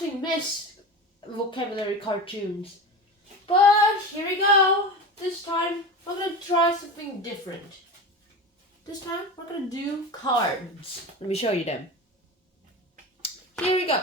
actually miss vocabulary cartoons. But here we go. This time, I'm going to try something different. This time, we're going to do cards. Let me show you them. Here we go.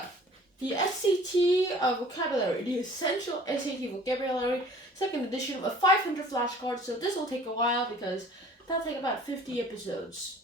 The SAT vocabulary, the essential SAT vocabulary, second edition of 500 flashcards. So this will take a while because that'll take about 50 episodes.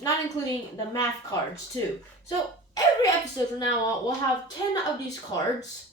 Not including the math cards too. So every episode from now on will have 10 of these cards.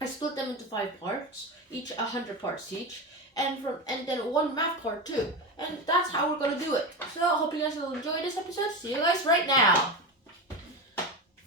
I split them into 5 parts, each 100 parts each, and then 1 math part too. And that's how we're gonna do it. So I hope you guys will enjoy this episode. See you guys right now.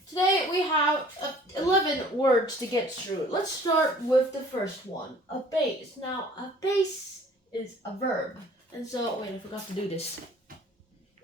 Today we have 11 words to get through. Let's start with the first one, a base. Now, a base is a verb. And so, wait, I forgot to do this.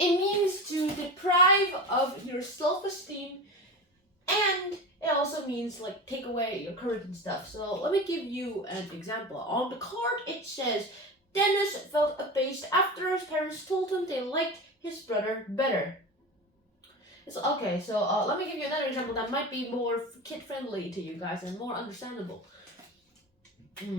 It means to deprive of your self-esteem, and it also means like take away your courage and stuff. So let me give you an example. On the card it says, Dennis felt abased after his parents told him they liked his brother better. Okay, so let me give you another example that might be more kid-friendly to you guys and more understandable.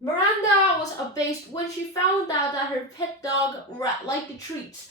Miranda was abased when she found out that her pet dog liked the treats.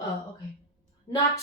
Okay. Not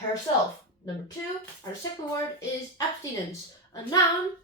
herself. Number 2, our second word is abstinence. A noun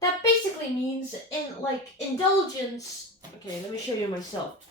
that basically means indulgence. Okay, let me show you myself.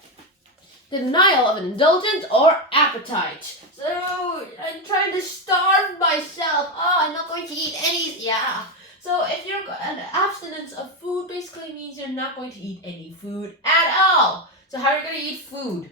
The denial of an indulgence or appetite. So, I'm trying to starve myself. Oh, I'm not going to eat any. Yeah. So, if you're an abstinence of food, basically means you're not going to eat any food at all. So, how are you going to eat food?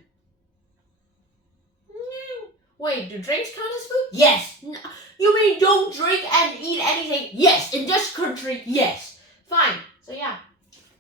Wait, do drinks count as food? Yes. No. You mean don't drink and eat anything? Yes. In this country, yes. Fine. So, yeah.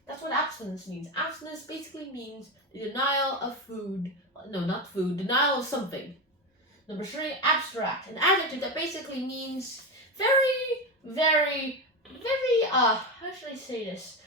That's what abstinence means. Abstinence basically means the denial of food. No, not food. Denial of something. Number 3, abstract. An adjective that basically means very, how should I say this?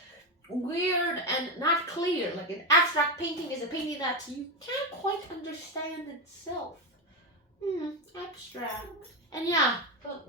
Weird and not clear. Like an abstract painting is a painting that you can't quite understand itself. Abstract. And yeah, so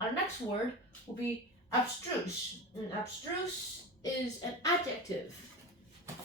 our next word will be abstruse. And abstruse is an adjective.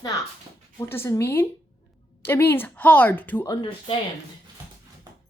Now, what does it mean? It means hard to understand.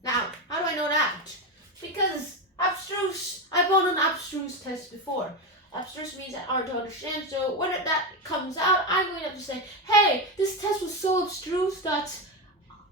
Now, how do I know that? Because abstruse, I've done an abstruse test before. Abstruse means hard to understand, so when that comes out, I'm going to have to say, hey, this test was so abstruse that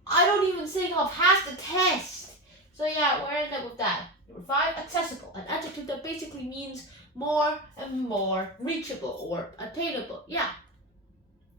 I don't even think I'll pass the test. So yeah, we're in there with that. Number 5, accessible. An adjective that basically means more and more reachable or attainable. Yeah.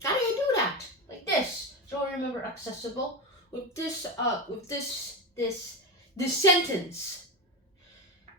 How do you do that? Like this. So remember accessible with this sentence.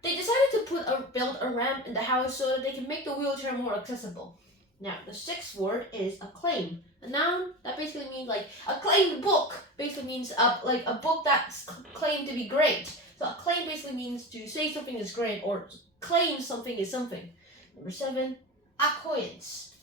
They decided to build a ramp in the house so that they can make the wheelchair more accessible. Now, the 6th word is acclaim. A noun that basically means like acclaimed book. Basically means a book that's claimed to be great. So acclaim basically means to say something is great or claim something is something. Number 7, acquaintance.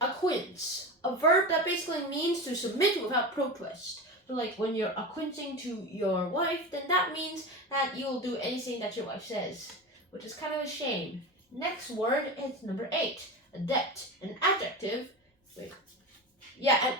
Acquaintance, a verb that basically means to submit without protest. So like when you're acquainting to your wife, then that means that you'll do anything that your wife says, which is kind of a shame. Next word is number 8, adept. An adjective, an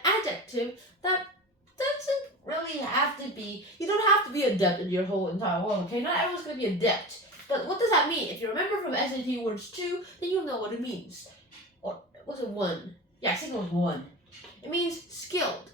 adjective that doesn't really have to be, you don't have to be adept in your whole entire world, okay? Not everyone's going to be adept. But what does that mean? If you remember from SAT words 2, then you'll know what it means. Or was it 1? Yeah, I think it was 1. It means skilled.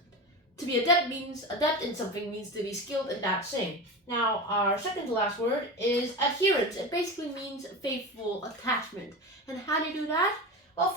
To be adept in something means to be skilled in that thing. Now, our second to last word is adherence. It basically means faithful attachment. And how do you do that? Well,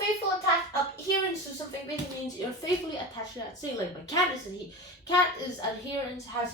adherence to something basically means you're faithfully attached to that thing. Like my cat has an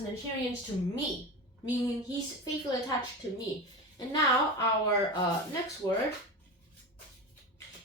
adherence to me, meaning he's faithfully attached to me. And now our next word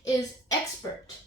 is expert.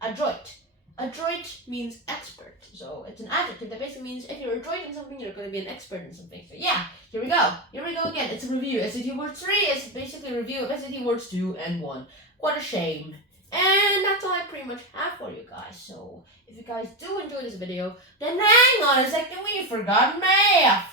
Adroit. Adroit means expert. So it's an adjective that basically means if you're adroit in something, you're going to be an expert in something. So yeah, here we go. Here we go again. It's a review. SAT Words 3 is basically a review of SAT Words 2 and 1. What a shame. And that's all I pretty much have for you guys. So if you guys do enjoy this video, then hang on a second, we forgot math.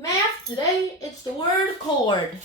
Math, today it's the word chord.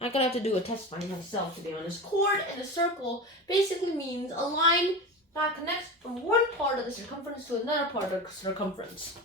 I'm gonna have to do a test by myself, to be honest. Chord in a circle basically means a line that connects from one part of the circumference to another part of the circumference.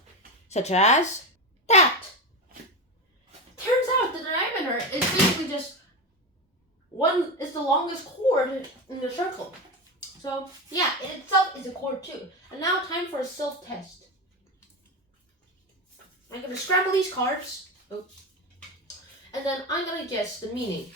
Such as that. Turns out the diameter is basically just one is the longest chord in the circle. So yeah, it itself is a chord too. And now time for a self-test. I'm gonna scramble these cards. Oops. And then I'm gonna guess the meaning.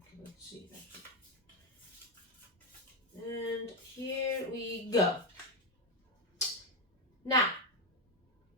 Okay, let's see. And here we go. Now,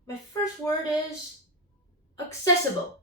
my first word is accessible.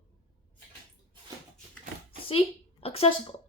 See? Accessible.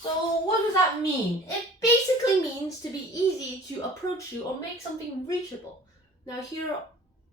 So what does that mean? It basically means to be easy to approach you or make something reachable. Now here,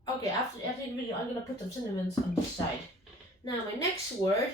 okay, after the video, I'm gonna put some synonyms on this side. Now my next word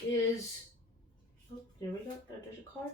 is, oh, there we go. There's a card.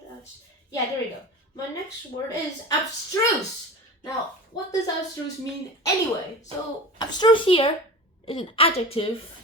Yeah, there we go. My next word is abstruse. Now, what does abstruse mean anyway? So abstruse here is an adjective.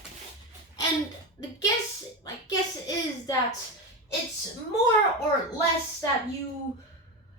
And my guess is that it's more or less that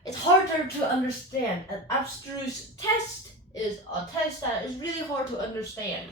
it's harder to understand. An abstruse test is a test that is really hard to understand.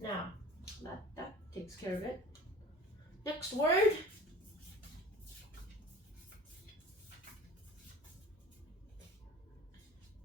Now, that takes care of it. Next word.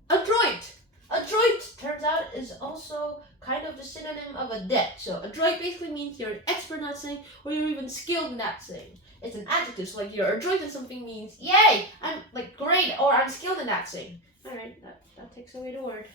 Adroit. Adroit, turns out, is also kind of the synonym of adept. So adroit basically means you're an expert in that thing, or you're even skilled in that thing. It's an adjective, so like you're adroit in something means, yay, I'm like great, or I'm skilled in that thing. Alright, that takes away the word.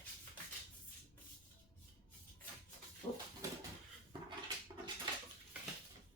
Oh.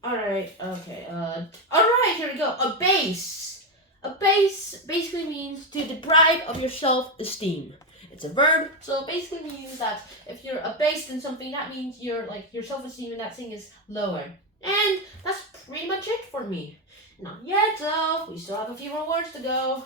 Alright, okay, alright, here we go. Abase. Abase basically means to deprive of your self-esteem. It's a verb, so it basically means that if you're abased in something, that means your self-esteem in that thing is lower. And that's pretty much it for me. Not yet though, we still have a few more words to go.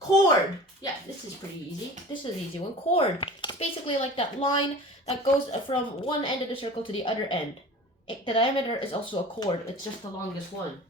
Chord. Yeah, this is pretty easy. This is an easy one. Chord. It's basically like that line that goes from one end of the circle to the other end. The diameter is also a chord, it's just the longest one.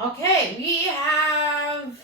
Okay, we have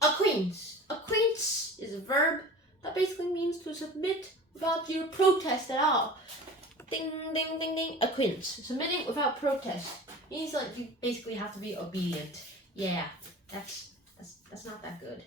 acquaintance. Acquaintance is a verb that basically means to submit without your protest at all. Ding, ding, ding, ding. Acquaintance. Submitting without protest means like you basically have to be obedient. Yeah, that's not that good.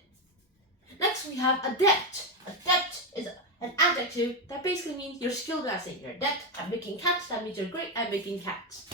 Next, we have adept. Adept is an adjective that basically means you're skilled at something. You're adept at making cats. That means you're great at making cats.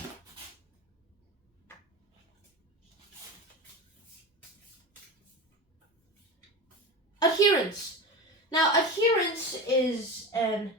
Adherence. Now, adherence is a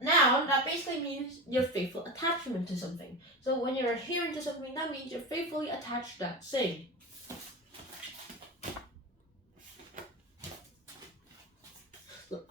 noun that basically means your faithful attachment to something. So when you're adherent to something, that means you're faithfully attached to that thing.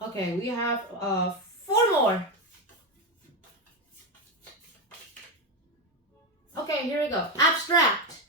Okay, we have 4 more. Okay, here we go. Abstract.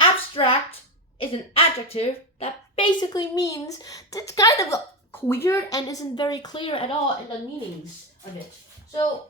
Abstract is an adjective that basically means it's kind of weird and isn't very clear at all in the meanings of it. So,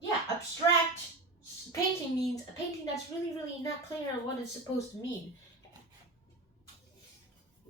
yeah, abstract painting means a painting that's really, really not clear on what it's supposed to mean.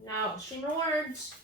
Now, 3 more words.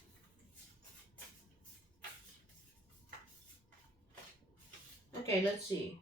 Okay, let's see.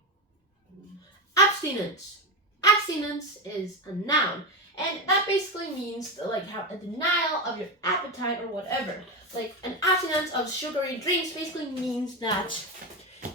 Abstinence. Abstinence is a noun. And that basically means like a denial of your appetite or whatever. Like an abstinence of sugary drinks basically means that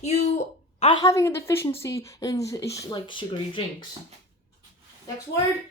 you are having a deficiency in like sugary drinks. Next word,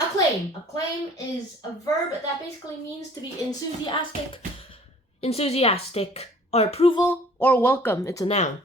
acclaim. Acclaim is a verb that basically means to be enthusiastic, or approval or welcome. It's a noun.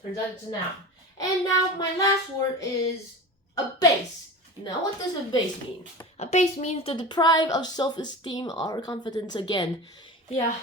Turns out it's a noun. And now my last word is abase. Now, what does abase mean? Abase means to deprive of self-esteem or confidence again. Yeah,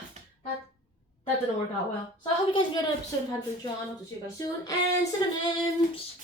that didn't work out well. So I hope you guys enjoyed the episode of Hunter John. Hope to see you guys soon. And synonyms.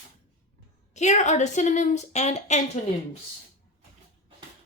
Here are the synonyms and antonyms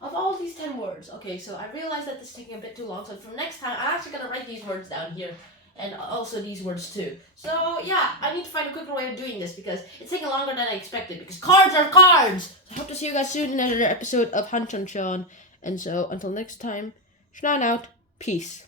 of all these 10 words. Okay, so I realized that this is taking a bit too long, so from next time, I'm actually going to write these words down here, and also these words too. So yeah, I need to find a quicker way of doing this, because it's taking longer than I expected, because cards are cards! So I hope to see you guys soon in another episode of Hunt on Sean, and so until next time, Shnan out, peace.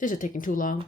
This is taking too long.